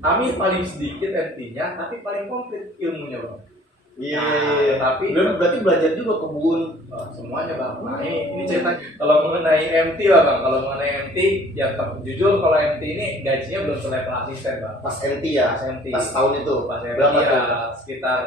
kami paling sedikit MT-nya, tapi paling komplit ilmunya bang. Iya. Tapi berarti belajar juga kebun. Semuanya bang. Nah ini cerita kalau mengenai MT lah bang. Kalau mengenai MT, ya jujur kalau MT ini gajinya belum selevel asisten bang. Pas MT ya. Pas MT. Pas tahun itu. Pas MT berapa ya sekitar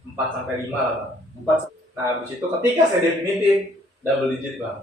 4-5 lah bang. 4. Nah habis itu ketika saya definitif double digit bang.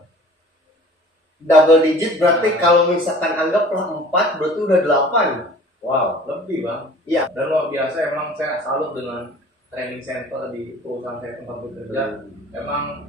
Double digit berarti kalau misalkan anggaplah 4 berarti udah 8. Wow, lebih bang. Iya. Dan luar biasa emang saya salut dengan training center di perusahaan saya tempat bekerja. Emang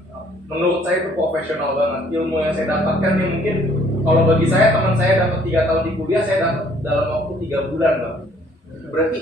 menurut saya itu profesional banget. Ilmu yang saya dapatkan ya mungkin kalau bagi saya teman saya dapat 3 tahun di kuliah, saya dapat dalam waktu 3 bulan bang. Berarti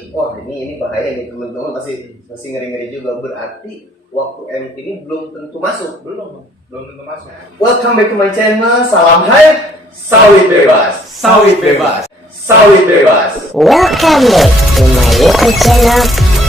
ini bahaya nih teman-teman, masih ngeri-ngeri juga. Berarti waktu MT ini belum tentu masuk. Belum tentu masuk. Welcome back to my channel. Salam hype, sawit bebas. Sawit bebas. Sawit bebas. Welcome back to my YouTube channel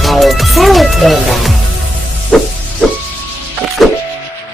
Hype Sawit Bebas.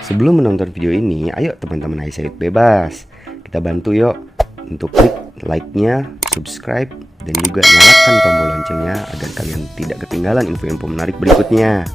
Sebelum menonton video ini, ayo teman-teman Hype Sawit Bebas, kita bantu yuk untuk klik like-nya, subscribe, dan juga nyalakan tombol loncengnya agar kalian tidak ketinggalan info-info menarik berikutnya.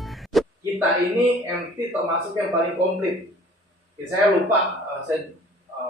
Kita ini MT termasuk yang paling komplit. Ya, saya lupa,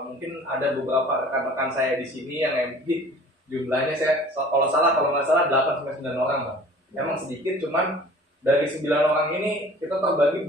mungkin ada beberapa rekan-rekan saya di sini yang MT jumlahnya saya kalau nggak salah 8-9 orang bang. Emang sedikit, cuman dari 9 orang ini kita terbagi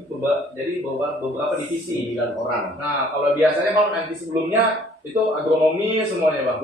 jadi beberapa divisi. 9 orang. Nah kalau biasanya kalau nanti sebelumnya itu agronomi semuanya bang.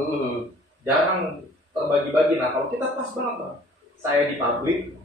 Jarang terbagi-bagi. Nah kalau kita pas banget bang. Saya di pabrik,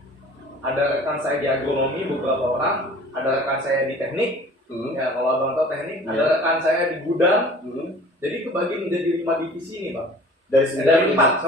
ada rekan saya di agronomi beberapa orang, ada rekan saya di teknik. Ya kalau abang tahu teknik, ada rekan saya di gudang. Jadi kebagi menjadi 5 divisi ini bang. Dari 4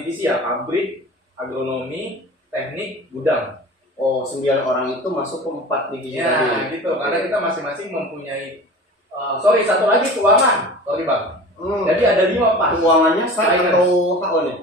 divisi ya, pabrik, agronomi, teknik, gudang. Oh, 9 orang itu masuk ke 4 divisi Ya tadi. gitu, karena kita masing-masing mempunyai satu lagi keuangan. Sorry bang. Jadi ada 5 pak. Keuangannya saya atau HO nih?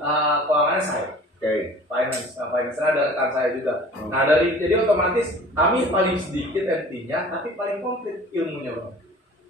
Keuangannya saya. Oke. Finance ada rekan saya juga. Nah jadi otomatis kami paling sedikit MT-nya, tapi paling komplit ilmunya bang.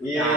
Iya.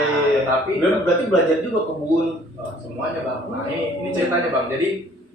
Tapi berarti belajar juga kebun. Semuanya bang. Nah ini ceritanya bang. Jadi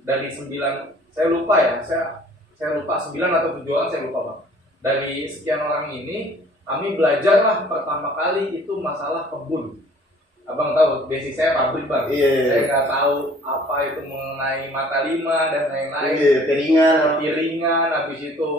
dari 9, saya lupa ya, saya lupa 9 atau 7 orang, saya lupa bang. Dari sekian orang ini kami belajar lah pertama kali itu masalah kebun. Abang tahu, basic saya pabrik bang. Saya nggak tahu apa itu mengenai mata 5 dan lain-lain. Piringan, habis itu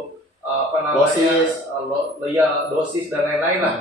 apa namanya, dosis dan lain-lain lah.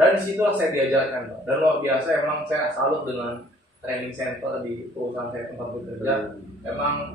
Dan disitulah saya diajarkan bang. Dan luar biasa emang saya salut dengan training center di perusahaan saya tempat bekerja. Emang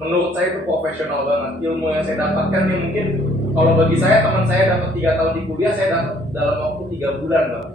menurut saya itu profesional banget. Ilmu yang saya dapatkan ya mungkin kalau bagi saya teman saya dapat 3 tahun di kuliah, saya dapat dalam waktu 3 bulan bang.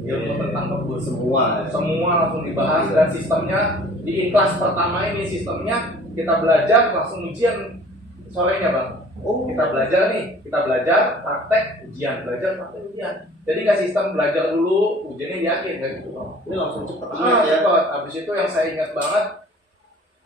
Ilmu tentang kebun semua langsung dibahas. Dan sistemnya di kelas pertama ini sistemnya kita belajar langsung ujian sorenya bang. Kita belajar praktek ujian, jadi nggak sistem belajar dulu ujiannya di akhir kayak gitu bang. Ini langsung cepat ya. Habis itu yang saya ingat banget,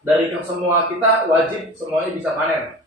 dari semua kita wajib semuanya bisa panen,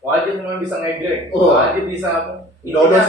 wajib semuanya bisa ngegrek, wajib bisa dodos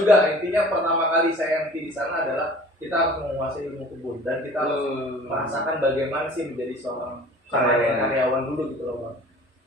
juga. Intinya pertama kali saya MT di sana adalah kita harus menguasai ilmu kebun dan kita harus merasakan bagaimana sih menjadi seorang karyawan dulu gitu loh bang.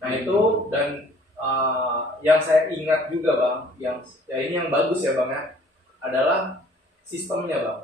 Nah itu dan yang saya ingat juga bang, ini yang bagus ya bang ya, adalah sistemnya bang.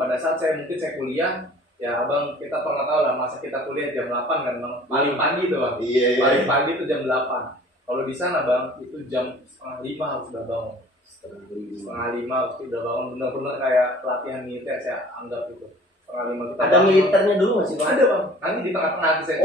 Pada saat saya kuliah, ya abang kita pernah tahu lah masa kita kuliah jam 8 kan bang, paling pagi tuh bang. Paling pagi itu jam 8. Kalau di sana bang itu jam 4:30 harus sudah bangun. 4:30 harus sudah bangun, benar-benar kayak pelatihan militer saya anggap itu. 4:30 kita ada militernya dulu masih bang? Ada bang, nanti di tengah-tengah nanti saya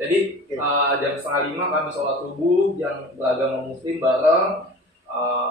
jadi jam 4:30 kami sholat subuh yang beragama muslim bareng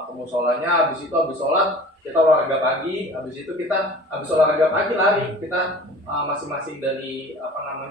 ke musolanya. Habis sholat kita olahraga pagi. Habis olahraga pagi lari kita masing-masing dari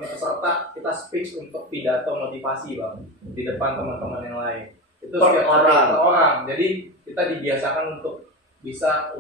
peserta kita speech untuk pidato motivasi bang di depan teman-teman yang lain. Itu setiap orang. Jadi kita dibiasakan untuk bisa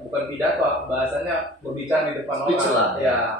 bukan pidato, bahasanya berbicara di depan speech orang. Lah.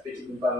Speech di depan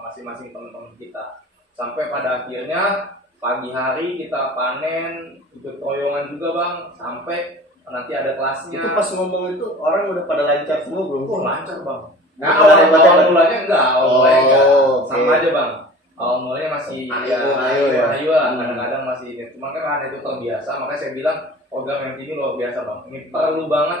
masing-masing teman-teman kita. Sampai pada akhirnya pagi hari kita panen, ikut toyongan juga bang, sampai nanti ada kelasnya. Itu pas ngomong itu orang udah pada lancar semua belum? Lancar bang. Nah, awal mulanya enggak, Oh, oke. sama aja bang. Awal mulanya masih Ayo ya. ayo lah, kadang-kadang masih ini. Cuma kan itu terbiasa, makanya saya bilang program MT ini luar biasa bang. Ini perlu banget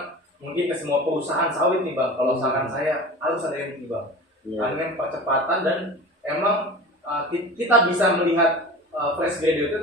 mungkin ke semua perusahaan sawit nih bang. Kalau saran saya harus ada MT bang. Karena yang percepatan dan emang kita bisa melihat fresh graduate itu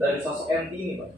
dari sosok MT ini bang.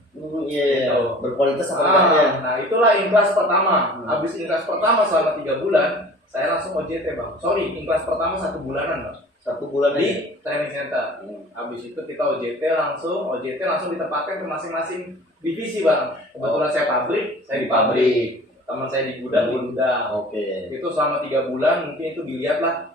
Iya, Gitu. berkualitas apa enggaknya? Nah itulah inklas pertama. Habis inklas pertama selama 3 bulan, saya langsung OJT bang. Sorry, inklas pertama 1 bulanan bang. 1 bulan aja. Di training center. Habis itu kita OJT langsung ditempatkan ke masing-masing divisi bang. Kebetulan saya pabrik, saya di pabrik. Teman saya di gudang, di gudang. Oke. Itu selama 3 bulan mungkin itu dilihatlah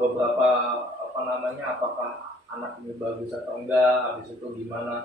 beberapa apakah anak ini bagus atau enggak. Habis itu gimana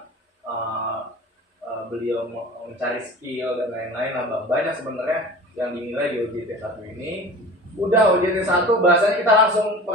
beliau mencari skill dan lain-lain lah bang. Banyak sebenarnya yang dinilai di OJT 1 ini. Udah OJT 1 bahasanya kita langsung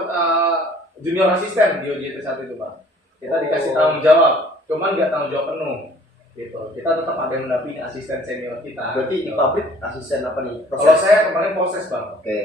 junior asisten di OJT 1 itu bang. Kita dikasih tanggung jawab, cuman nggak tanggung jawab penuh gitu. Kita tetap ada yang mendampingi asisten senior kita. Berarti di pabrik asisten apa nih? Kalau saya kemarin proses bang. Oke.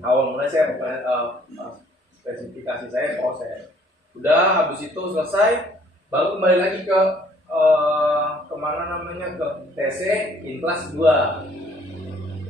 Awal mulai saya spesifikasi saya proses. Udah habis itu selesai, baru kembali lagi ke ke TC Inklas 2.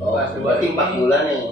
Kelas 2 berarti 4 bulan nih.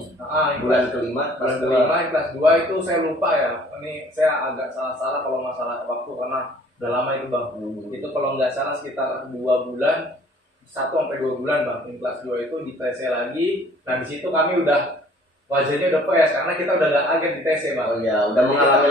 Bulan kelima, kelas 2 itu saya lupa ya. Ini saya agak salah kalau masalah waktu karena udah lama itu bang. Itu kalau nggak salah sekitar 2 bulan, 1 sampai 2 bulan bang. Kelas 2 itu di TC lagi. Nah di situ kami udah wajahnya udah PS karena kita udah nggak kaget di TC bang. Oh iya, udah mengalami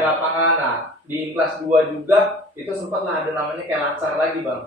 lapangan. Nah di kelas 2 juga itu sempatlah ada namanya kayak lancar lagi bang.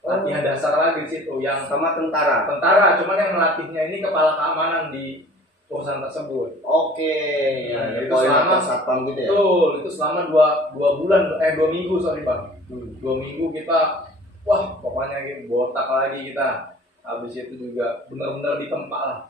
Latihan dasar lagi di situ yang sama tentara, cuman yang melatihnya ini kepala keamanan di perusahaan tersebut. Oke. Nah, itu selama selama satpam gitu ya. Betul, itu selama 2 minggu sorry bang. 2 minggu kita pokoknya gitu botak lagi kita. Habis itu juga benar-benar ditempa lah.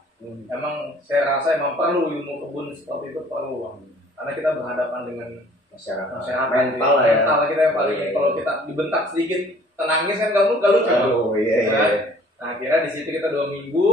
Emang saya rasa emang perlu ilmu kebun seperti itu perlu bang. Karena kita berhadapan dengan masyarakat mental lah ya. Mental kita yang paling kalau kita dibentak sedikit tenangnya kan kamu gak lucu. Iya. Nah akhirnya di situ kita 2 minggu.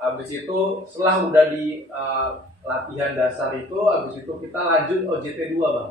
Habis itu setelah udah di latihan dasar itu, habis itu kita lanjut OJT 2 bang.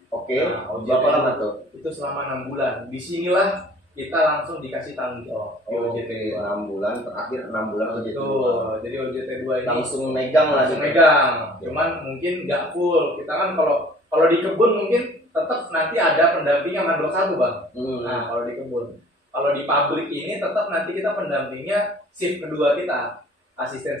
Oke. Nah, Berapa lama tuh? Itu selama 6 bulan. Disinilah kita langsung dikasih tanggung jawab. OJT 6 bulan, terakhir 6 bulan OJT 2. Jadi OJT 2 ini langsung megang lah. langsung megang. Cuman mungkin nggak full. Kita kan kalau di kebun mungkin tetap nanti ada pendampingnya mandor 1 bang. Nah kalau di kebun, kalau di pabrik ini tetap nanti kita pendampingnya shift kedua kita, asisten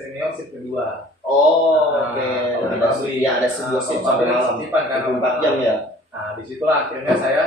senior shift kedua. Oke. Kalau di pabrik Ya ada sebuah shift sampai malam. 24 jam ya. Nah disitulah akhirnya saya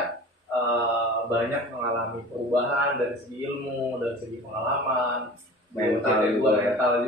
banyak mengalami perubahan dari segi ilmu, dari segi pengalaman. Mental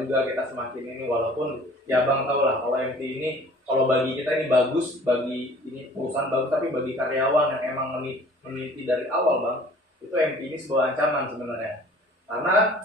juga kita semakin ini, walaupun ya bang tau lah kalau MT ini kalau bagi kita ini bagus, bagi ini perusahaan bagus, tapi bagi karyawan yang emang meneliti dari awal bang, itu MT ini sebuah ancaman sebenarnya. Karena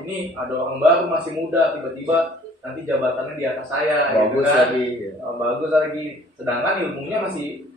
ini ada orang baru masih muda, tiba-tiba nanti jabatannya di atas saya, bagus gitu kan? bagus lagi, sedangkan ilmunya masih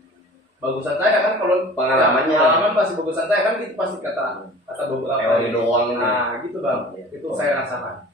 bagusan saya kan. Kalau pengalaman masih bagusan saya kan, itu pasti kata beberapa teori doang. Nah gitu bang, itu saya rasakan.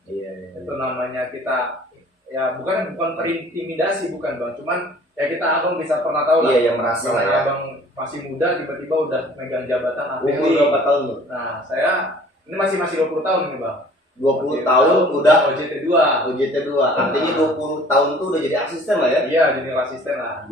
Itu namanya kita ya bukan terintimidasi, bukan bang, cuman ya kita abang bisa pernah tahu lah. Yang merasa lah ya. Abang masih muda tiba-tiba udah megang jabatan APW. Berapa tahun tuh? Nah saya ini masih 20 tahun nih bang. 20 tahun udah OJT 2. Artinya 20 tahun tuh udah jadi asisten lah ya? Iya, jadi asisten lah.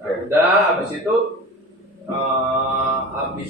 Okay. Udah habis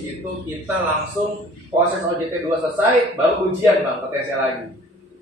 itu kita langsung proses OJT 2 selesai, baru ujian bang, ke TC lagi.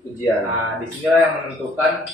Nah, disinilah yang menentukan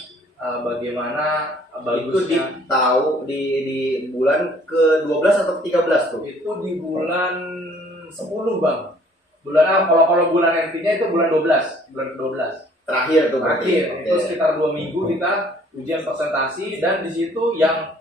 bagaimana bagusnya. Itu tahu di bulan ke-12 atau ke-13 tuh? Itu di bulan 10 bang. Kalau bulan MT-nya itu bulan 12 terakhir tuh. Itu sekitar 2 minggu kita ujian presentasi, dan di situ yang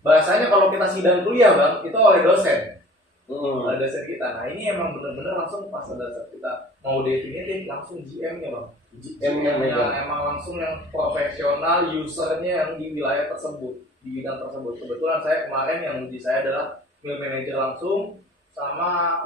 bahasanya kalau kita sidang kuliah bang, itu oleh dosen. Oleh dosen kita. Nah ini emang benar-benar langsung pas ada kita mau definitif langsung GM-nya bang. GM-nya emang langsung yang profesional, usernya yang di wilayah tersebut, di bidang tersebut. Kebetulan saya kemarin yang uji saya adalah mill manager langsung, sama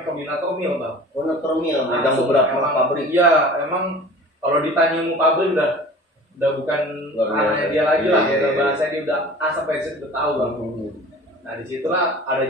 koordinator mil bang. Koordinator mil, megang beberapa pabrik. Iya, emang kalau ditanya ilmu pabrik udah bukan Luar biasa. ranahnya dia lagi lah, Iya, udah iya. bahasa dia udah A sampai Z udah tahu bang. Nah disitulah ada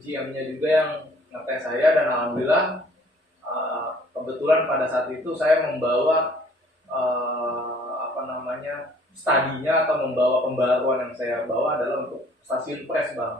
GM-nya juga yang ngetes saya, dan alhamdulillah kebetulan pada saat itu saya membawa studinya atau membawa pembaruan yang saya bawa adalah untuk stasiun press bang,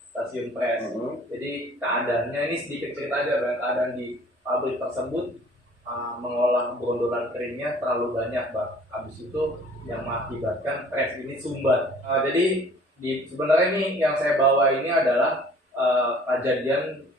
stasiun press. Jadi keadaannya ini sedikit cerita aja bang, keadaan di pabrik tersebut mengolah gondolan keringnya terlalu banyak bang. Habis itu yang mengakibatkan press ini sumbat. Jadi sebenarnya ini yang saya bawa ini adalah kejadian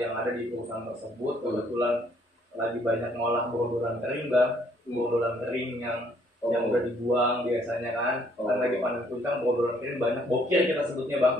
yang ada di perusahaan tersebut. Kebetulan lagi banyak ngolah gondolan kering bang, gondolan kering yang udah dibuang biasanya kan. Kan lagi panen puncak, gondolan kering banyak bokir kita sebutnya bang.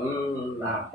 Nah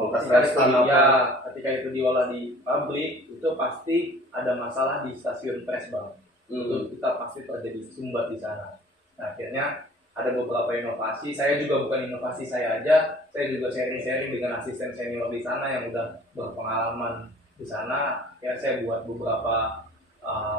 ketika itu diolah di pabrik itu pasti ada masalah di stasiun press bang. Itu kita pasti terjadi sumbat di sana. Nah akhirnya ada beberapa inovasi. Saya juga bukan inovasi saya aja, saya juga sharing-sharing dengan asisten senior di sana yang udah berpengalaman di sana. Ya saya buat beberapa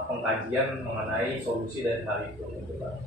pengkajian mengenai solusi dari hal itu gitu bang.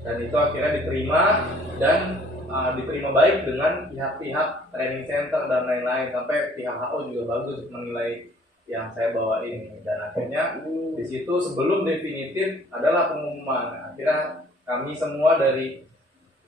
Dan itu akhirnya diterima dan diterima baik dengan pihak-pihak training center dan lain-lain, sampai pihak HO juga bagus menilai yang saya bawa ini. Dan akhirnya di situ sebelum definitif adalah pengumuman. Akhirnya kami semua dari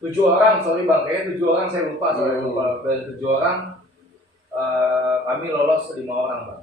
7 orang, sorry bang, kayaknya 7 orang saya lupa, dari 7 orang kami lolos 5 orang bang.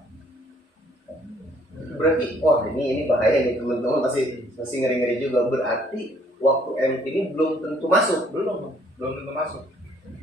Berarti, ini bahaya nih teman-teman, masih ngeri-ngeri juga. Berarti waktu MT ini belum tentu masuk. Belum tentu masuk.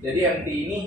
Jadi MT ini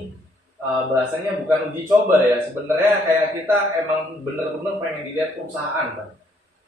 bahasanya bukan uji coba ya. Sebenarnya kayak kita emang bener-bener pengen dilihat perusahaan bang.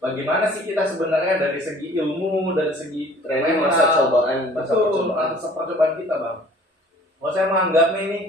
Bagaimana sih kita sebenarnya dari segi ilmu, dari segi Training masa cobaan. Betul, masa percobaan kita bang. Kalau saya menganggapnya ini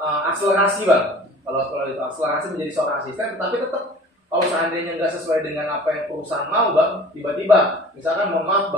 akselerasi bang. Kalau itu akselerasi menjadi seorang asisten, tetapi tetap kalau seandainya nggak sesuai dengan apa yang perusahaan mau bang, tiba-tiba misalkan mohon maaf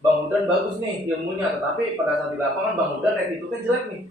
Bang Hudan bagus nih ilmunya, tetapi pada saat di lapangan Bang Hudan attitude-nya jelek nih.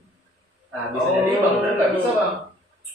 Nah bisa jadi Bang Hudan nggak bisa bang.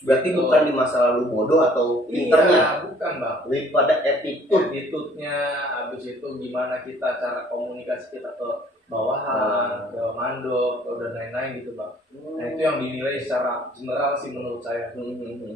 Berarti bukan di masa lalu bodoh atau pinternya. Iya, bukan bang. Lebih pada Attitude-nya, habis itu gimana kita cara komunikasi kita ke bawahan, ke mandor, dan lain-lain gitu bang. Nah itu yang dinilai secara general sih menurut saya.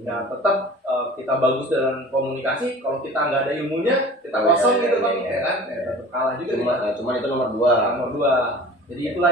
Ya tetap kita bagus dalam komunikasi, kalau kita nggak ada ilmunya, kita kosong gitu bang, ya kan? Ya, tetap kalah juga. Cuma itu nomor 2. Nomor 2. Jadi itulah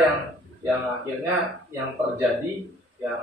yang akhirnya yang terjadi, yang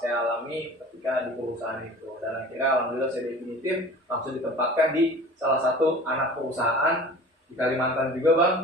saya alami ketika di perusahaan itu. Dan akhirnya alhamdulillah saya definitif langsung ditempatkan di salah satu anak perusahaan di Kalimantan juga bang.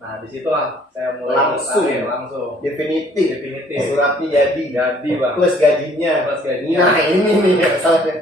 Nah disitulah saya mulai langsung definitif. Suratnya jadi bang. Plus gajinya. Nah ini nih masalahnya.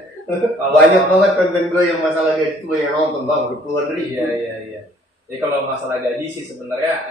Banyak banget konten gue yang masalah gaji itu banyak nonton bang, udah puluhan ribu. Iya. Jadi kalau masalah gaji sih sebenarnya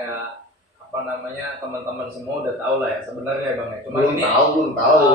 teman-teman semua udah tahu lah ya sebenarnya bang. Cuma belum tahu.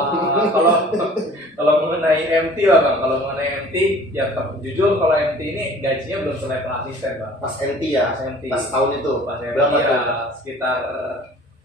Kalau mengenai MT lah bang, kalau mengenai MT ya jujur kalau MT ini gajinya belum selevel asisten bang. Pas MT ya, pas tahun itu. Pas MT berapa ya sekitar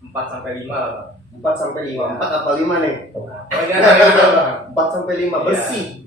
4-5 lah bang. 4-5, 4 apa 5 nih? 4-5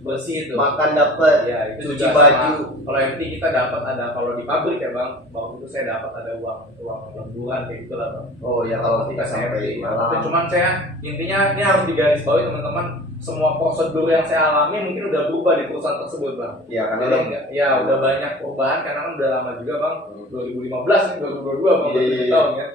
bersih itu. Makan dapat, cuci baju. Kalau MT kita dapat ada, kalau di pabrik ya bang, waktu itu saya dapat ada uang lemburan kayak gitu lah bang. Oh ya kalau kita sampai tapi cuman saya intinya ini harus digarisbawahi teman-teman, semua prosedur yang saya alami mungkin udah berubah di perusahaan tersebut bang. Iya karena udah banyak perubahan karena kan udah lama juga bang. 2015 2022 bang, 7 tahun ya.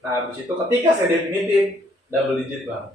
Nah habis itu ketika saya definitif double digit bang.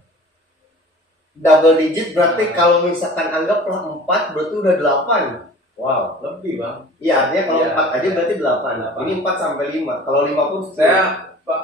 Double digit berarti kalau misalkan anggaplah 4 berarti udah 8. Wow, lebih bang. Iya artinya kalau 4 aja berarti 8. Ini 4-5. Kalau 5 pun saya pak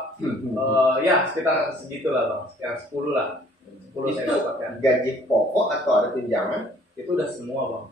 ya sekitar segitulah bang, sekitar 10 lah. 10 saya dapatkan. Gaji pokok atau ada tunjangan? Itu udah semua bang.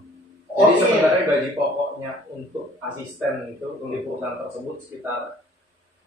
Jadi sebenarnya gaji pokoknya untuk asisten itu di perusahaan tersebut sekitar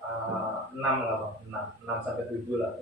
6 lah bang, 6-7 lah.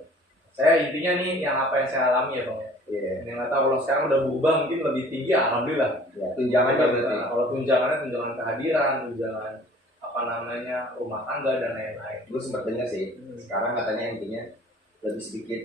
Saya intinya nih yang apa yang saya alami ya bang ya. Yang nggak tahu kalau sekarang udah berubah mungkin lebih tinggi, alhamdulillah. Tunjangannya berarti. Kalau tunjangan kehadiran, tunjangan rumah tangga dan lain-lain. Gue sempat dengar sih. Sekarang katanya intinya lebih sedikit.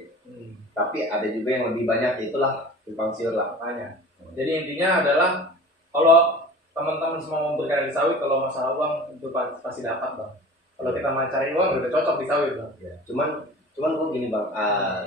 Tapi ada juga yang lebih banyak, itulah simpang siur lah makanya. Jadi intinya adalah kalau teman-teman semua mau berkarir di sawit, kalau masalah uang itu pasti dapat bang. Kalau kita mau cari uang udah cocok di sawit bang. Ya. Cuman gue gini bang,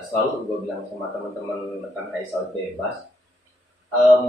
selalu gue bilang sama teman-teman rekan HI Sawit Bebas,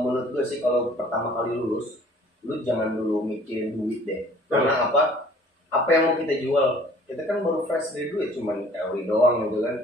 menurut gue sih kalau pertama kali lulus, lu jangan dulu mikirin duit deh. Karena apa yang mau kita jual? Kita kan baru fresh dari duit, cuman teori doang gitu kan.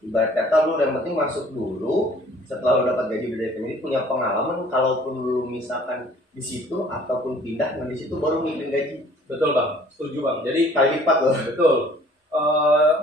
Ibarat kata lu yang penting masuk dulu, setelah lu dapat gaji dari ini punya pengalaman, kalaupun lu misalkan di situ ataupun pindah, nah di situ baru mikirin gaji. Betul bang, setuju bang. Jadi Kali lipat loh. betul.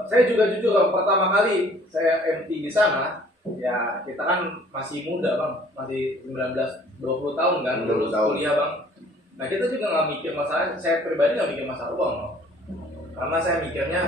Saya juga jujur bang, pertama kali saya MT di sana, ya kita kan masih muda bang, masih 19-20 tahun kan, 20 lulus tahun. kuliah bang. Nah kita juga nggak mikir masalah, saya pribadi nggak mikir masalah uang bang. Karena saya mikirnya,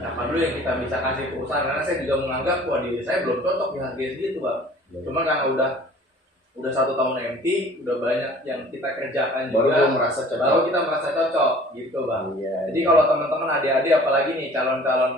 apa dulu yang kita bisa kasih perusahaan, karena saya juga menganggap, wah diri saya belum cocok di harga segitu bang. Cuma karena udah 1 tahun MT, udah banyak yang kita kerjakan Baru juga, lu merasa cocok. baru kita merasa cocok gitu bang. Iya. Jadi kalau teman-teman adik-adik apalagi nih calon-calon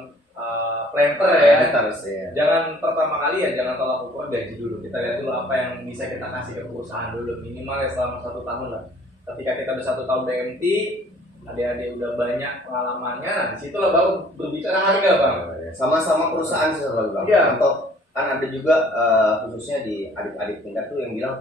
planter ya, Harus ya. jangan pertama kali ya jangan tolak ukur gaji dulu. Kita lihat dulu apa yang bisa kita kasih ke perusahaan dulu minimal ya selama 1 tahun lah. Ketika kita udah 1 tahun BMT, adik-adik udah banyak pengalamannya, nah disitulah baru berbicara harga bang. Sama-sama perusahaan sih selalu bang. Iya. Contoh kan ada juga khususnya di adik-adik tingkat tuh yang bilang,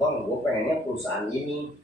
bang gue pengennya perusahaan ini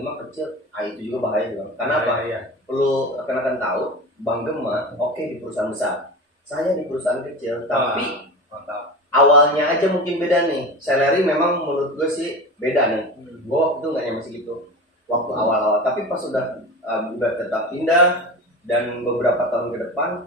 mah kecil. Itu juga bahaya juga. Karena apa? Iya. Perlu rekan-rekan tahu, Bang Gema oke di perusahaan besar, saya di perusahaan kecil, tapi Mantap. awalnya aja mungkin beda nih. Salary memang menurut gue sih beda nih. Gue waktu itu nggak nyampe segitu waktu awal-awal, tapi pas udah tetap pindah dan beberapa tahun ke depan,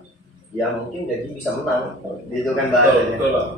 ya mungkin gaji bisa menang, gitu kan bahasanya. Betul bang.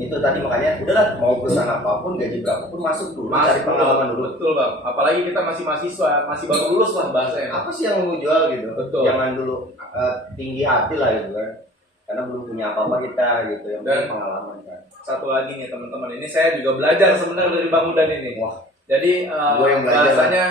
Itu tadi makanya udahlah, mau perusahaan apapun gaji berapapun masuk dulu, cari pengalaman dulu. Betul bang. Apalagi kita masih mahasiswa, masih baru lulus lah bahasanya. Apa sih yang mau jual gitu? Betul. Jangan dulu tinggi hati lah gitu kan, karena belum punya apa-apa kita gitu, yang penting Dan- pengalaman kan. Satu lagi nih teman-teman, ini saya juga belajar sebenarnya dari Bang Udan ini. Wah, Jadi Gua yang belajar. bahasanya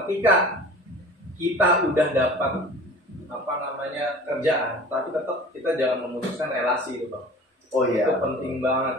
ketika kita udah dapat kerjaan, tapi tetap kita jangan memutuskan relasi itu bang. oh iya. Itu penting banget.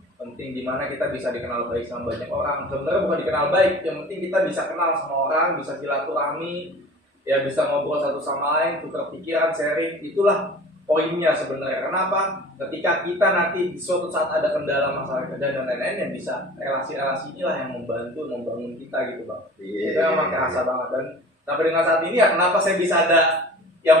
Penting dimana kita bisa dikenal baik sama banyak orang. Sebenarnya bukan dikenal baik, yang penting kita bisa kenal sama orang, bisa silaturahmi, ya bisa ngobrol satu sama lain, tukar pikiran, sharing. Itulah poinnya sebenarnya. Kenapa? Ketika kita nanti di suatu saat ada kendala masalah kerjaan dan lain-lain, yang bisa relasi-relasi inilah yang membantu membangun kita gitu bang. Iya. Itu memang kerasa banget. Dan sampai dengan saat ini ya kenapa saya bisa ada yang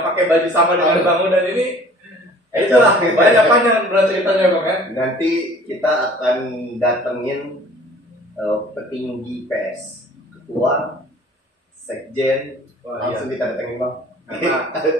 pakai baju sama dengan Bang Udan ini? Itulah banyak ceritanya bang ya. Nanti kita akan datengin petinggi PS, ketua, sekjen, Wah, langsung kita datengin bang.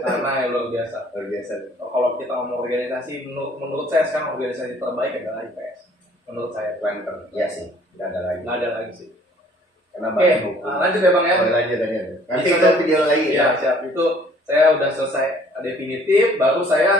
karena yang luar biasa. Luar biasa. Kalau kita ngomong organisasi, menurut saya sekarang organisasi terbaik adalah IPS. Menurut saya, Planter. Iya sih, nggak ada lagi. nggak ada lagi sih. Karena Oke, banyak buku. lanjut ya bang ya. Oh, lanjut aja. Nanti Bisa, kita video lagi Iya ya. siap. Itu saya udah selesai definitif. Baru saya,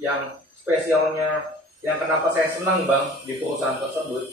yang spesialnya, yang kenapa saya senang bang di perusahaan tersebut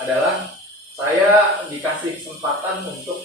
adalah saya dikasih kesempatan untuk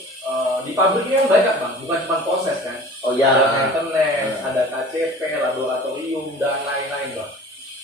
di pabriknya yang banyak bang, bukan cuma proses kan. Oh iya. Ada maintenance, ada KCP, laboratorium dan lain-lain bang.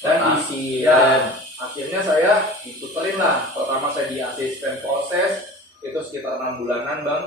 Dan Isi, ya, akhirnya saya diputerin lah. Pertama saya di asisten proses, itu sekitar 6 bulanan bang.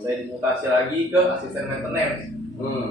Saya dimutasi lagi ke asisten maintenance.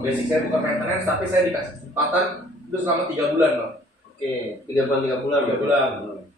Basic saya bukan maintenance, tapi saya dikasih kesempatan itu selama 3 bulan bang. Oke, 3 bulan. 3 bulan.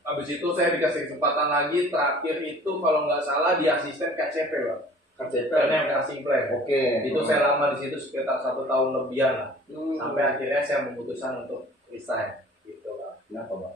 Habis itu saya dikasih kesempatan lagi, terakhir itu kalau nggak salah di asisten KCP bang. KCP yang casting plan. Oke. Itu saya lama di situ sekitar 1 tahun lebihan lah. Sampai akhirnya saya memutuskan untuk resign. Gitu bang. Kenapa bang?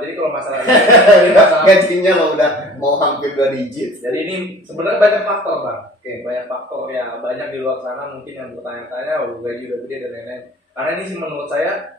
Jadi kalau masalah ini masalah. Gajinya lo udah mau hampir 2 digit. Jadi ini sebenarnya banyak faktor bang. Oke. Banyak faktor ya, banyak di luar sana mungkin yang bertanya-tanya, oh gaji udah gede dan lain-lain. Karena ini sih menurut saya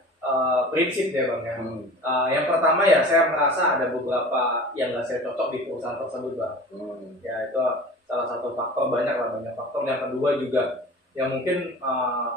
prinsip ya bang ya. Yang pertama ya saya merasa ada beberapa yang nggak saya cocok di perusahaan tersebut bang. Ya itu salah satu faktor, banyak faktor. Yang kedua juga yang mungkin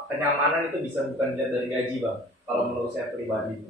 kenyamanan itu bisa bukan dilihat dari gaji bang. Kalau menurut saya pribadi.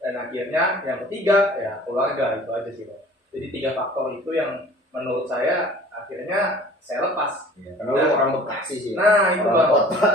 Dan akhirnya yang ketiga ya keluarga, itu aja sih bang. Jadi 3 faktor itu yang menurut saya akhirnya saya lepas. Karena lo orang Bekasi sih. Nah itu Orang bang. kota.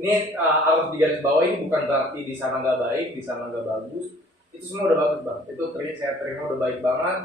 Ini harus digarisbawahi, bukan berarti di sana nggak baik, di sana nggak bagus. Itu semua udah bagus bang. Itu saya terima udah baik banget.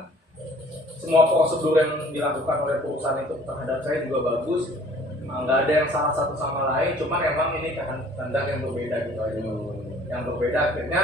Semua prosedur yang dilakukan oleh perusahaan itu terhadap saya juga bagus. nggak ada yang salah satu sama lain, cuman emang ini kehendak yang berbeda gitu aja. Yang berbeda akhirnya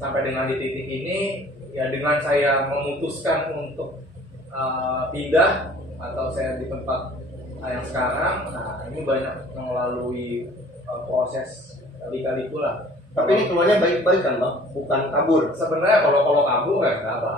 sampai dengan di titik ini ya dengan saya memutuskan untuk pindah atau saya di tempat yang sekarang, nah ini banyak melalui proses kali-kali pula. Tapi ini keluarnya baik-baik kan bang, bukan kabur. Sebenarnya kalau kabur ya nggak apa.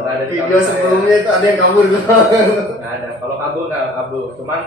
Nggak ada di Video kamar sebelumnya itu ada yang kabur gitu. nggak ada. Kalau kabur nggak kabur. Cuman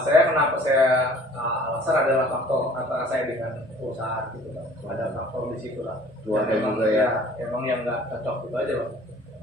saya kenapa saya alasan adalah faktor antara saya dengan perusahaan gitu kan. Ada faktor di situ lah. Keluarga Emang, juga ya. Emang yang nggak cocok gitu aja bang.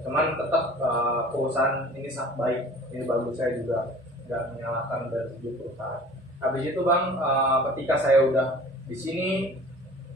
Cuman tetap perusahaan ini sangat baik. Ini bagus, saya juga nggak menyalahkan dari segi perusahaan. Habis itu bang, ketika saya udah di sini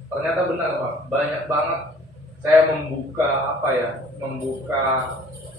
ternyata benar bang, banyak banget saya membuka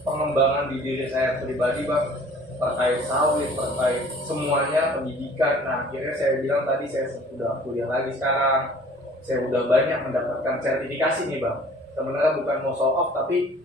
pengembangan di diri saya pribadi bang, terkait sawit, terkait semuanya, pendidikan. Nah akhirnya saya bilang tadi saya sudah kuliah lagi sekarang, saya udah banyak mendapatkan sertifikasi nih bang. Sebenarnya bukan mau show off, tapi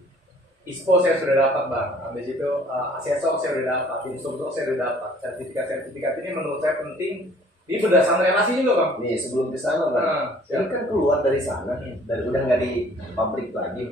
ISPO saya sudah dapat bang. Habis itu asesor saya sudah dapat, instruktur saya sudah dapat. Sertifikat ini menurut saya penting. Ini berdasarkan relasi juga bang. Nih sebelum ke sana bang, ini kan keluar dari sana, dari udah nggak di pabrik lagi.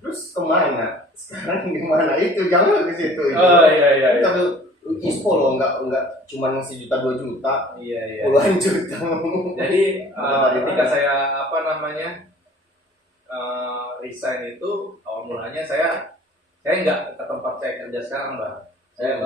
Terus kemana? Sekarang gimana? Itu jangan ke situ. Oh iya. Tapi ISPO loh, nggak cuma ngasih juta 2 juta, Iya. puluhan juta. Jadi ketika saya resign itu awal mulanya saya nggak ke tempat saya kerja sekarang bang. Saya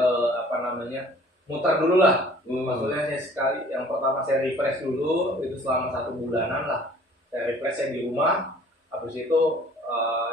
mutar dulu lah. Maksudnya saya sekali yang pertama saya refresh dulu itu selama 1 bulanan lah. Saya refresh saya di rumah. Habis itu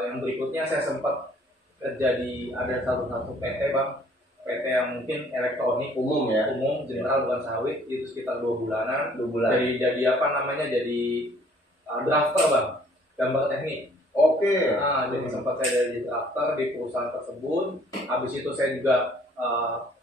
yang berikutnya saya sempat kerja di ada satu PT bang. PT yang mungkin elektronik Umum ya. umum general bukan sawit, itu sekitar 2 bulanan. 2 bulan. Jadi jadi drafter bang, gambar teknik. Oke. Jadi sempat saya jadi drafter di perusahaan tersebut. Habis itu saya juga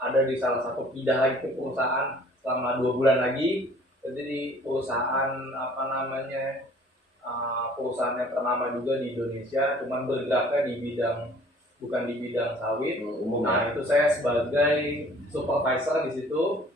ada di salah satu pindah lagi ke perusahaan selama 2 bulan lagi. Jadi di perusahaan perusahaan yang ternama juga di Indonesia, cuman bergeraknya di bidang bukan di bidang sawit. Umum. Nah itu saya sebagai supervisor di situ.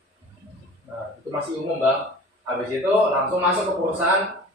Nah itu masih umum bang. Habis itu langsung masuk ke perusahaan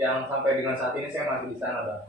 yang sampai dengan saat ini saya masih di sana bang.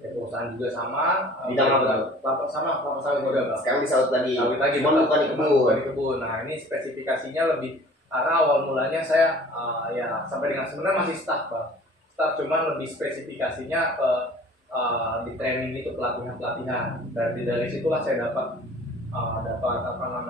Ya, perusahaan juga sama. Bidang apa tuh? Kelapa sawit juga bang. Sekarang di sawit lagi. Sawit lagi Cuman bukan di kebun. Bukan di kebun. Nah ini spesifikasinya lebih karena awal mulanya saya ya sampai dengan sebenarnya masih staff bang. Staff cuman lebih spesifikasinya di training itu pelatihan. Dan dari situlah saya dapat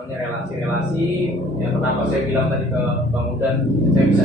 relasi-relasi. Ya kenapa saya bilang tadi ke Bang Udan saya bisa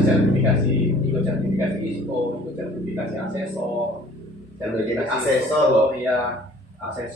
ikut sertifikasi ISPO, ikut sertifikasi asesor. Jadi asesor. Iya.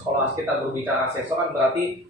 Kalau kita berbicara asesor kan berarti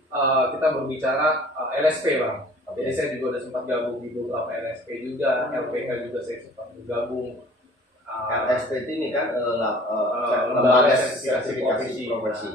kita berbicara LSP bang. Jadi saya juga udah sempat gabung di beberapa LSP juga, LPK juga saya sempat bergabung. LSP ini kan lembaga sertifikasi profesi.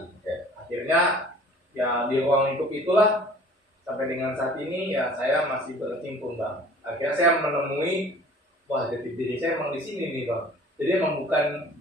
Akhirnya ya di ruang lingkup itulah sampai dengan saat ini ya saya masih berkecimpung bang. Akhirnya saya menemui jati diri saya emang di sini nih bang. Jadi emang bukan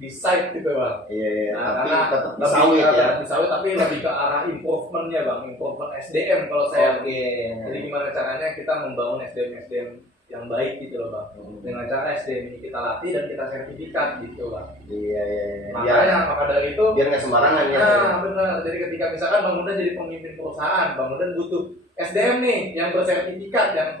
di site gitu bang. Iya. Nah, Tapi karena tetap di sawit ya. Di sawit tapi lebih ke arah improvementnya bang, improvement SDM kalau saya. Oke. Jadi gimana caranya kita membangun SDM yang baik gitu loh bang. Dengan cara SDM ini kita latih dan kita sertifikat gitu bang. Iya. Maka dari itu Biar nggak sembarangan ya. Nah benar. Jadi ketika misalkan Bang Udan jadi pemimpin perusahaan, Bang Udan butuh SDM nih yang bersertifikat, yang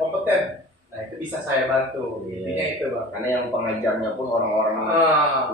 kompeten. Nah itu bisa saya bantu. Intinya itu bang. Karena yang pengajarnya pun orang-orang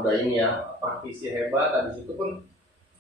udah ini ya. Praktisi hebat. Habis itu pun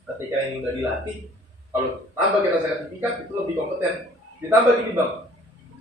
ketika ini udah dilatih, kalau tambah kita sertifikat itu lebih kompeten. Ditambah gini bang,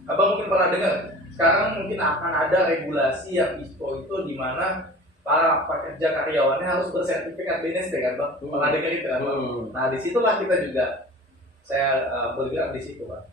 abang mungkin pernah dengar. Sekarang mungkin akan ada regulasi yang ISPO itu di mana para pekerja karyawannya harus bersertifikat BNSD kan bang? Pernah dengar itu kan bang? Nah disitulah kita juga saya bergerak di situ bang.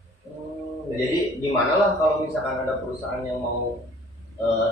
Jadi gimana lah kalau misalkan ada perusahaan yang mau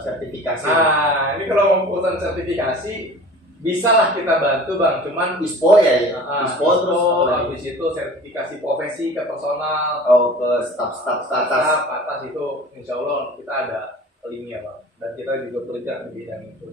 sertifikasi? Nah ini kalau mau perusahaan sertifikasi bisa lah kita bantu bang. Cuman ISPO ya, ISPO terus habis itu sertifikasi profesi ke personal, ke staff atas itu insya Allah kita ada linknya bang. Dan kita juga bergerak di bidang itu.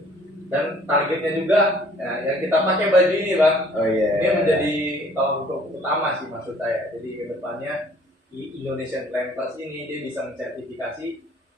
Dan targetnya juga yang kita pakai baju ini bang. Oh iya. Ini menjadi tolak ukur utama sih maksud saya. Jadi kedepannya Indonesian Planters ini dia bisa mensertifikasi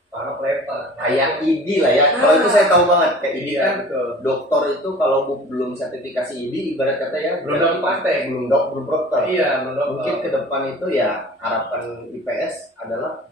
para planter. Kayak ID lah ya. Kalau itu saya tahu banget. Kayak ID Iya, kan betul. dokter itu kalau belum sertifikasi ID ibarat kata ya Belum dapat praktek. belum dokter. Iya, belum Mungkin ke depan itu ya harapan IPS adalah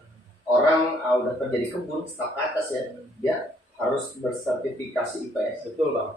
orang udah kerja di kebun staf ke atas ya, dia harus bersertifikasi IPS. betul bang.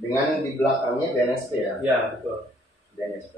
Dengan di belakangnya BNSP ya. Iya betul. BNSP.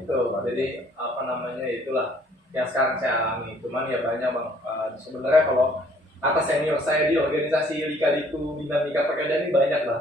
Itu jadi apa namanya itulah yang sekarang saya alami. Cuman ya banyak bang. Sebenarnya kalau atas senior saya di organisasi Lika-Liku Dinamika Pekerjaan ini banyak lah.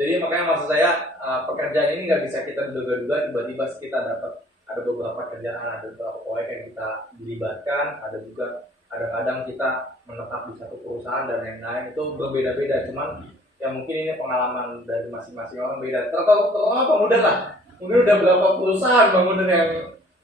Jadi makanya maksud saya pekerjaan ini nggak bisa kita duga-duga tiba-tiba kita dapat. Ada beberapa kerjaan, ada beberapa proyek yang kita dilibatkan, ada juga kadang-kadang kita menetap di satu perusahaan dan lain-lain, itu berbeda-beda. Cuman ya mungkin ini pengalaman dari masing-masing orang beda. Terutama Bang Udan lah, mungkin udah berapa perusahaan Bang Udan yang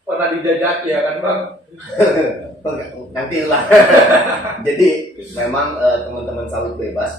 pernah dijajaki ya kan Bang? Nanti lah. Jadi memang teman-teman Salut Bebas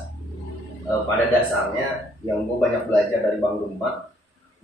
pada dasarnya yang gue banyak belajar dari Bang Duma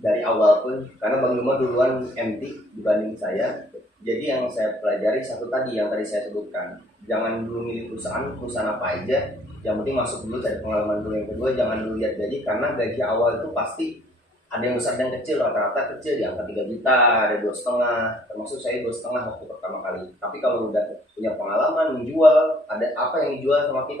dari awal pun, karena Bang Duma duluan MT dibanding saya. Jadi yang saya pelajari satu tadi yang tadi saya sebutkan, jangan dulu milih perusahaan apa aja, yang penting masuk dulu, cari pengalaman dulu. Yang kedua, jangan dulu lihat gaji, karena gaji awal itu pasti ada yang besar dan kecil, rata-rata kecil di angka 3 juta, ada 2,5, termasuk saya 2,5 waktu pertama kali. Tapi kalau udah punya pengalaman menjual, ada apa yang dijual sama kita,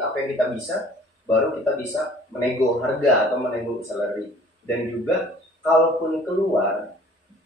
apa yang kita bisa, baru kita bisa menego harga atau menego salary. Dan juga kalaupun keluar,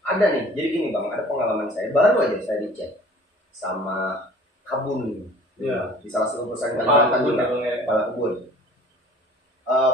ada nih, jadi gini Bang, ada pengalaman saya, baru aja saya dicek sama Kabun, Iya. di salah satu perusahaan Kepala Kalimantan kebun juga, ya, Bang, ya? kepala kebun.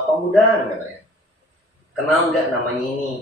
Pemudaan katanya, kenal nggak namanya ini?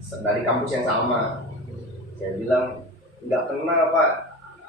Dari kampus yang sama. Saya bilang nggak kenal Pak,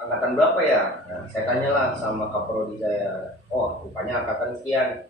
angkatan berapa ya? Nah, saya tanyalah sama kaprodi saya, oh rupanya angkatan sekian.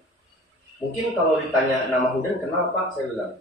Mungkin kalau ditanya nama Hudan kenal Pak, saya bilang.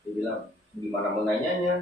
Dia bilang gimana mau nanyanya?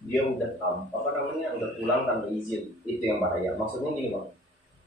Dia udah udah pulang tanpa izin. Itu yang bahaya. Maksudnya gini Bang,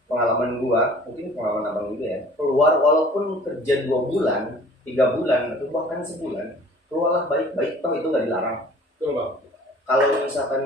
pengalaman gua, mungkin pengalaman abang juga ya, keluar walaupun kerja 2 bulan, 3 bulan atau bahkan sebulan, keluarlah baik-baik, toh itu nggak dilarang. Betul Bang. Kalau misalkan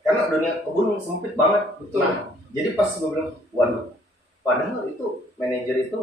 karena dunia kebun sempit banget. Betul. Nah, jadi pas gue bilang, waduh, padahal itu manajer itu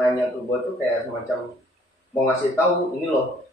nanya ke gue tuh kayak semacam mau ngasih tahu ini loh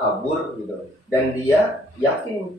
kabur gitu, dan dia yakin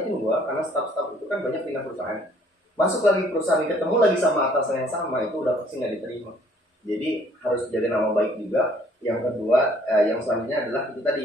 gue karena staff-staff itu kan banyak pindah perusahaan, masuk lagi perusahaan ketemu lagi sama atasan yang sama, itu udah pasti nggak diterima. Jadi harus jaga nama baik juga. Yang kedua, yang selanjutnya adalah itu tadi,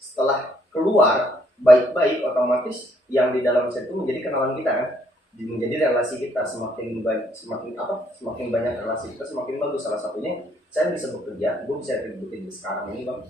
setelah keluar baik-baik, otomatis yang di dalam set itu menjadi kenalan kita kan, menjadi relasi kita. Semakin banyak relasi kita semakin bagus. Salah satunya saya bisa bekerja, gue bisa bekerja sekarang ini Bang,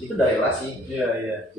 itu dari relasi. Iya.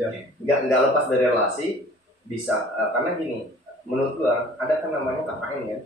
Nggak lepas dari relasi bisa, karena gini, menurut gua ada kan namanya KKN ya,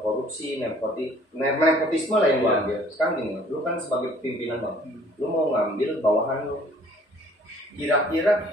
korupsi, nepotisme lah yang gua ambil. Sekarang gini, lu kan sebagai pimpinan Bang, lu mau ngambil bawahan lu, kira-kira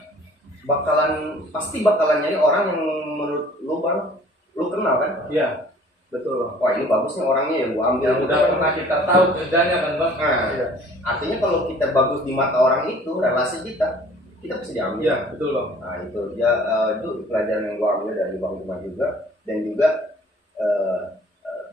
pasti bakalan nyari orang yang menurut lu Bang, lu kenal kan? Iya. Betul Bang. Wah ini bagus nih orangnya ya, gua ambil. Yang udah pernah kita tahu kerjanya kan Bang. Nah, Iya. artinya kalau kita bagus di mata orang itu, relasi kita bisa diambil. Iya, betul Bang. Nah itu ya, itu pelajaran yang gua ambil dari Bang Duma juga. Dan juga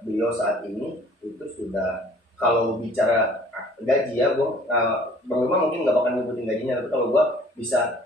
beliau saat ini itu sudah, kalau bicara gaji ya, Bang Duma mungkin nggak bakal nyebutin gajinya, tapi kalau gua bisa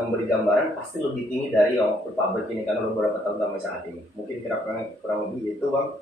memberi gambaran pasti lebih tinggi dari yang waktu pabrik ini, karena beberapa tahun sampai saat ini. Mungkin kurang lebih itu Bang.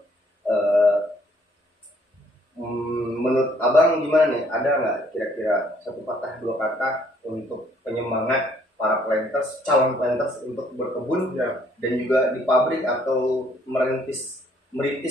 Menurut abang gimana nih? Ada nggak kira-kira satu patah dua kata untuk penyemangat para planters, calon planters untuk berkebun dan juga di pabrik atau merintis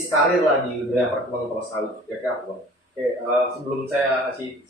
karir lah di dunia perkebunan kelapa sawit? Kira-kira apa Bang? Oke, sebelum saya kasih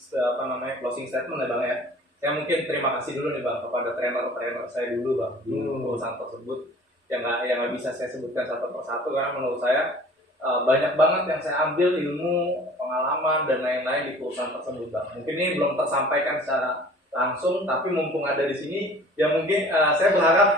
closing statement ya Bang ya, saya mungkin terima kasih dulu nih Bang kepada trainer saya dulu Bang di perusahaan tersebut, yang nggak bisa saya sebutkan satu persatu karena menurut saya banyak banget yang saya ambil ilmu, pengalaman dan lain-lain di perusahaan tersebut Bang. Mungkin ini belum tersampaikan secara langsung, tapi mumpung ada di sini ya mungkin saya berharap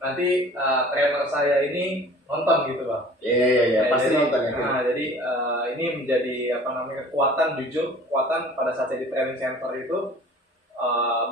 nanti trainer saya ini nonton gitu Bang. Iya, pasti nonton ya. Nah, jadi ini menjadi kekuatan pada saat saya di training center itu.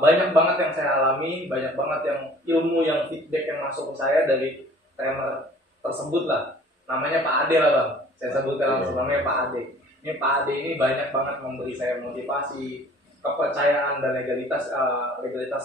Banyak banget yang saya alami, banyak banget yang ilmu, yang feedback yang masuk ke saya dari trainer tersebut lah, namanya Pak Ade lah bang, saya sebutkan langsung namanya Pak Ade. Ini Pak Ade ini banyak banget memberi saya motivasi, kepercayaan dan legalitas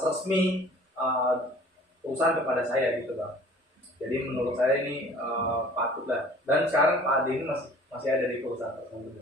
resmi perusahaan kepada saya gitu bang. Jadi menurut saya ini patut lah. Dan sekarang Pak Ade ini masih ada di perusahaan tersebut,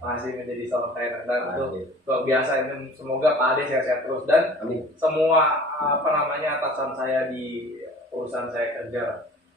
masih menjadi seorang trainer dan itu luar biasa. Ini semoga Pak Ade sehat-sehat terus dan semua atasan saya di perusahaan saya kerja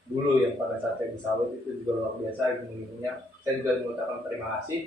dulu yang pada saat saya di sawit itu juga luar biasa ilmunya. Saya juga mengucapkan terima kasih.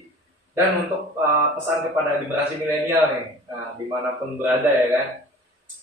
Dan untuk pesan kepada generasi milenial nih, dimanapun berada ya kan.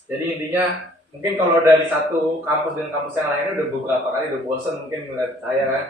Jadi intinya mungkin kalau dari satu kampus dengan kampus yang lainnya udah beberapa kali udah bosen mungkin melihat saya kan.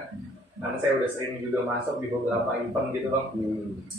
Karena saya udah sering juga masuk di beberapa event gitu bang.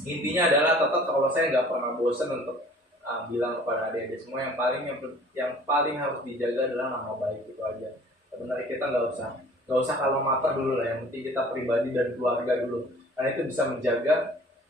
Intinya adalah tetap kalau saya nggak pernah bosen untuk bilang kepada adik-adik semua yang paling harus dijaga adalah nama baik itu aja. Sebenarnya kita nggak usah kalau mater dulu lah, yang penting kita pribadi dan keluarga dulu, karena itu bisa menjaga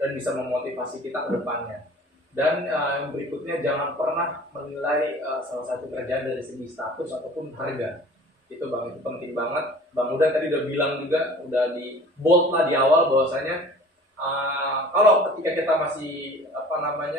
dan bisa memotivasi kita ke depannya. Dan yang berikutnya jangan pernah menilai salah satu kerjaan dari segi status ataupun harga. Itu bang, itu penting banget. Bang Uda tadi udah bilang juga, udah di bold lah di awal bahwasanya kalau ketika kita masih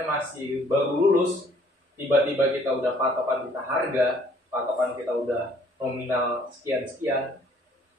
masih baru lulus, tiba-tiba kita udah patokan kita harga, patokan kita udah nominal sekian,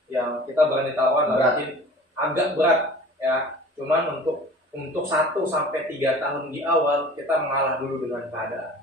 yang kita berani tawaran mungkin agak berat ya. Cuman untuk 1 sampai 3 tahun di awal kita mengalah dulu dengan keadaan.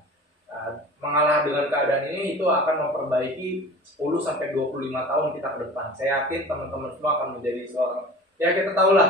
Mengalah dengan keadaan ini itu akan memperbaiki 10 sampai 25 tahun kita ke depan. Saya yakin teman-teman semua akan menjadi seorang, ya kita tahulah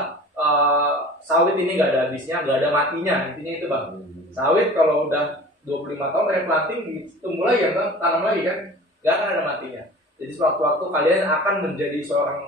sawit ini nggak ada habisnya, nggak ada matinya, intinya itu bang. Sawit kalau udah 25 tahun dari planting ditumbuh lagi kan, tanam lagi kan, nggak akan ada matinya. Jadi sewaktu-waktu kalian akan menjadi seorang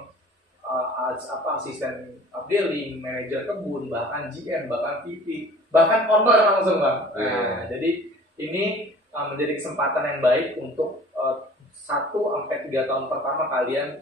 asisten updealing, manajer kebun, bahkan GM, bahkan VP, bahkan owner langsung bang. Nah, jadi ini menjadi kesempatan yang baik untuk 1 sampai 3 tahun pertama kalian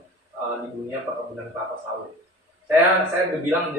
di dunia perkebunan kelapa sawit. Saya berbilang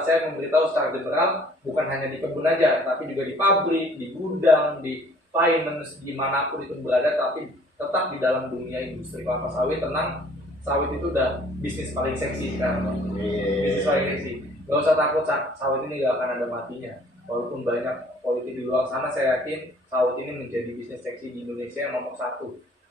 saya memberitahu secara general, bukan hanya di kebun aja, tapi juga di pabrik, di gudang, di finance, dimanapun itu berada, tapi tetap di dalam dunia industri kelapa sawit. Tenang, sawit itu udah bisnis paling seksi sekarang. Bisnis paling seksi. Gak usah takut, sawit ini gak akan ada matinya. Walaupun banyak politik di luar sana, saya yakin sawit ini menjadi bisnis seksi di Indonesia yang nomor 1,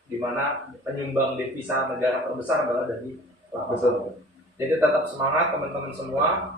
di mana penyumbang devisa negara terbesar adalah dari kelapa sawit. Jadi tetap semangat teman-teman semua,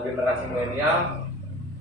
generasi milenial,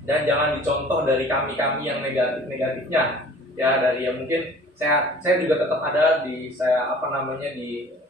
dan jangan dicontoh dari kami yang negatifnya ya, dari yang mungkin saya juga tetap ada di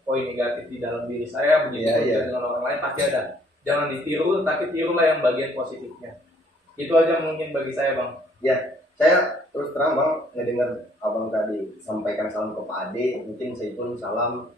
poin negatif di dalam diri saya, begitu dengan orang lain pasti ada. Jangan ditiru, tapi tirulah yang bagian positifnya. Itu aja mungkin bagi saya bang. Ya, saya terus terang bang ngedengar abang tadi sampaikan salam ke Pak Ade, mungkin saya pun salam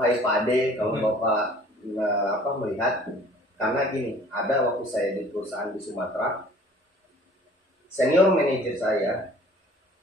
hai Pak Ade kalau bapak melihat. Karena gini, ada waktu saya di perusahaan di Sumatera, senior manager saya,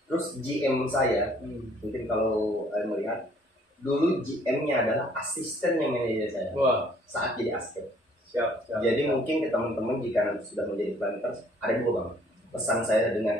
terus GM saya, mungkin kalau melihat, dulu GM-nya adalah asistennya manajer saya. Wah. Saat jadi aspek. Siap. Jadi mungkin ke teman-teman jika nanti sudah menjadi planters, ada 2 bang. Pesan saya dengan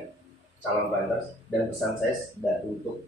calon planters dan pesan saya untuk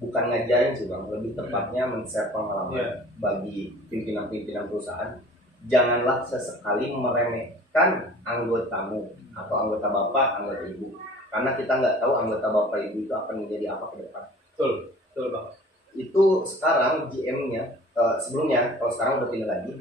bukan ngajarin sih bang, lebih tepatnya men-share pengalaman bagi pimpinan-pimpinan perusahaan. Janganlah sesekali meremehkan anggotamu atau anggota bapak, anggota ibu, karena kita nggak tahu anggota bapak ibu itu akan menjadi apa ke depan. Betul bang. Itu sekarang GM-nya, sebelumnya kalau sekarang udah pindah lagi,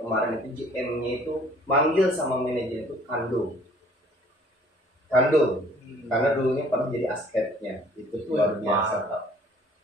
kemarin itu GM-nya itu manggil sama manajer itu Kando, karena dulunya pernah jadi asketnya, itu luar biasa.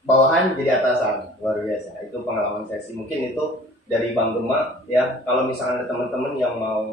Bawahan jadi atasan, luar biasa. Itu pengalaman saya sih. Mungkin itu dari Bang Gema ya. Kalau misalnya ada teman-teman yang mau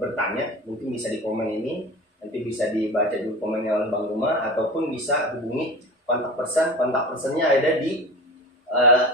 bertanya, mungkin bisa di komen ini, nanti bisa dibaca dulu komennya oleh Bang Gema, ataupun bisa hubungi kontak personnya ada di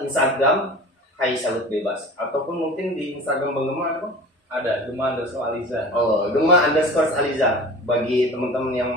Instagram Hai Sawit Bebas, ataupun mungkin di Instagram Bang Gema apa? Ada Gema_Aliza. Oh, Gema_Aliza. Bagi teman-teman yang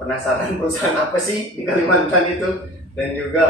penasaran perusahaan apa sih di Kalimantan itu, dan juga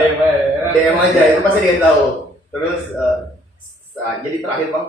DM aja, itu pasti dia tahu. Terus jadi terakhir bang,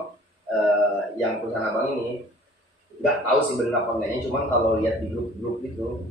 yang perusahaan abang ini nggak tahu sih benar apa enggaknya, cuman kalau lihat di grup-grup itu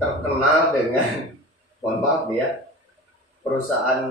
terkenal dengan mohon maaf ya, perusahaan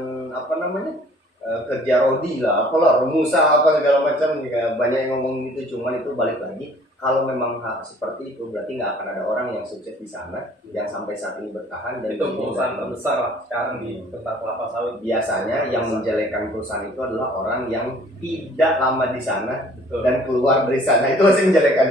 kerja rodi lah, apalah rumusa apa segala macam juga banyak yang ngomong gitu. Cuman itu balik lagi, kalau memang seperti itu berarti nggak akan ada orang yang sukses di sana yang sampai saat ini bertahan dan Itu perusahaan terbesar lah sekarang di tempat kelapa sawit. biasanya yang menjelekkan perusahaan itu adalah orang yang tidak lama di sana Betul. dan keluar dari sana, itu masih menjelekkan.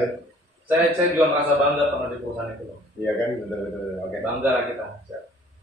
Saya juga merasa bangga pernah di perusahaan itu. Iya kan, betul. Oke. Bangga lah kita.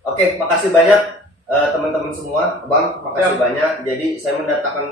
Oke, makasih banyak teman-teman semua, Bang. Makasih Siap. banyak. Jadi saya mendatangkan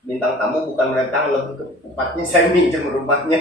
bintang tamu, bukan mendatang, lebih tepatnya saya minjem rumahnya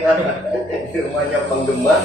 di rumahnya Bang Gemma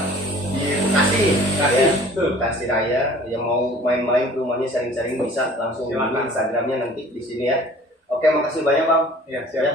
di Bekasi, ya. Betul. Bekasi Raya. Yang mau main-main ke rumahnya sharing-sharing bisa langsung di Silakan. Instagramnya nanti di sini ya. Oke, makasih banyak Bang. Iya, siap. Ya.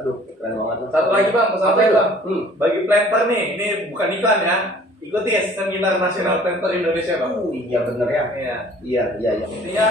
Aduh, keren banget. Satu lagi Bang, pesan Apa saya itu? Bang. Bagi planter nih, ini bukan iklan ya. Ikuti ya Seminar Nasional Planter Indonesia Bang. Iya bener ya. Iya. Iya. Intinya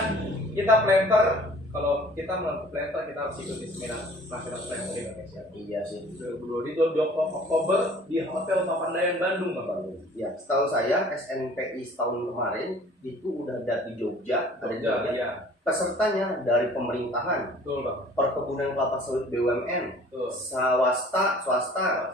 kita planter, kalau kita mau planter kita harus ikuti Seminar Nasional Planter Indonesia. Iya sih. 2022 di Oktober di Hotel Papandayan Bandung Bang. Ya, setahu saya SNPI setahun kemarin itu udah ada di Jogja, ada di Jogja. Iya, Pesertanya dari pemerintahan, betul Bang. perkebunan kelapa sawit BUMN, Betul. swasta,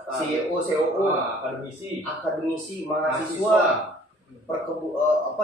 CEO, COO, Akademisi, akademisi, mahasiswa,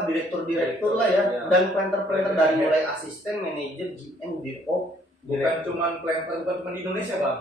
direktur lah ya, Iya. dan planter-planter dari Iya. mulai asisten, manajer, GM, DO, bukan cuma planter, bukan cuma di Indonesia Bang.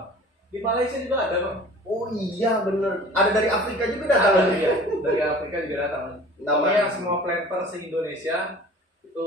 Di Malaysia juga ada Bang. Oh iya bener, ada dari Afrika juga datang. Ada, iya. Dari Afrika juga datang. Namanya Namanya semua planter se-Indonesia itu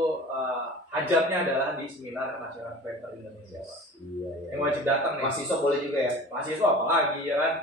hajatnya adalah di Seminar Nasional Planter Indonesia Pak. Iya. Yang wajib datang nih. Mahasiswa boleh juga ya. Mahasiswa apalagi ya kan.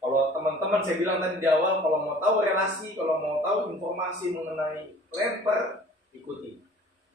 Kalau teman-teman saya bilang tadi di awal, kalau mau tahu relasi, kalau mau tahu informasi mengenai planter, ikuti.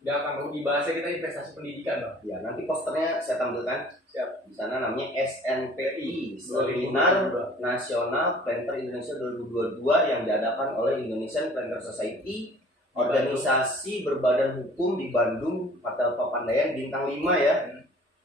Nggak akan rugi, bahasa kita investasi pendidikan Bang. Ya, nanti posternya saya tampilkan. Siap. Di sana namanya SNPI, Seminar Nasional Planter Indonesia 2022 yang diadakan oleh Indonesian Planter Society, organisasi berbadan hukum di Bandung, Hotel Papandayan, bintang 5 ya.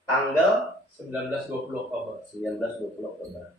Tanggal 19-20 Oktober. 19-20 Oktober.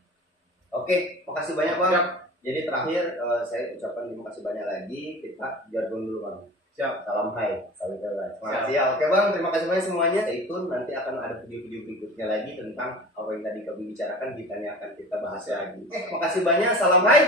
Oke, makasih banyak Bang. Siap. Jadi terakhir saya ucapkan terima kasih banyak lagi. Kita jargon dulu Bang. Siap. Salam hai, salam bebas. Terima kasih ya. Oke Bang, terima kasih banyak semuanya. Stay tune, nanti akan ada video-video berikutnya lagi tentang apa yang tadi kami bicarakan. Kita akan kita bahas lagi. Makasih banyak. Salam hai,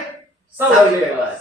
Salam salam bebas. bebas.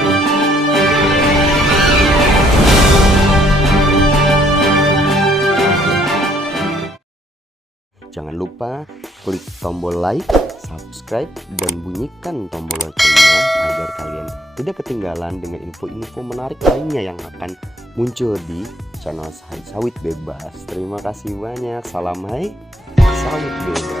Jangan lupa klik tombol like, subscribe, dan bunyikan tombol loncengnya agar kalian tidak ketinggalan dengan info-info menarik lainnya yang akan muncul di channel Hai Sawit Bebas. Terima kasih banyak. Salam hai, sawit bebas.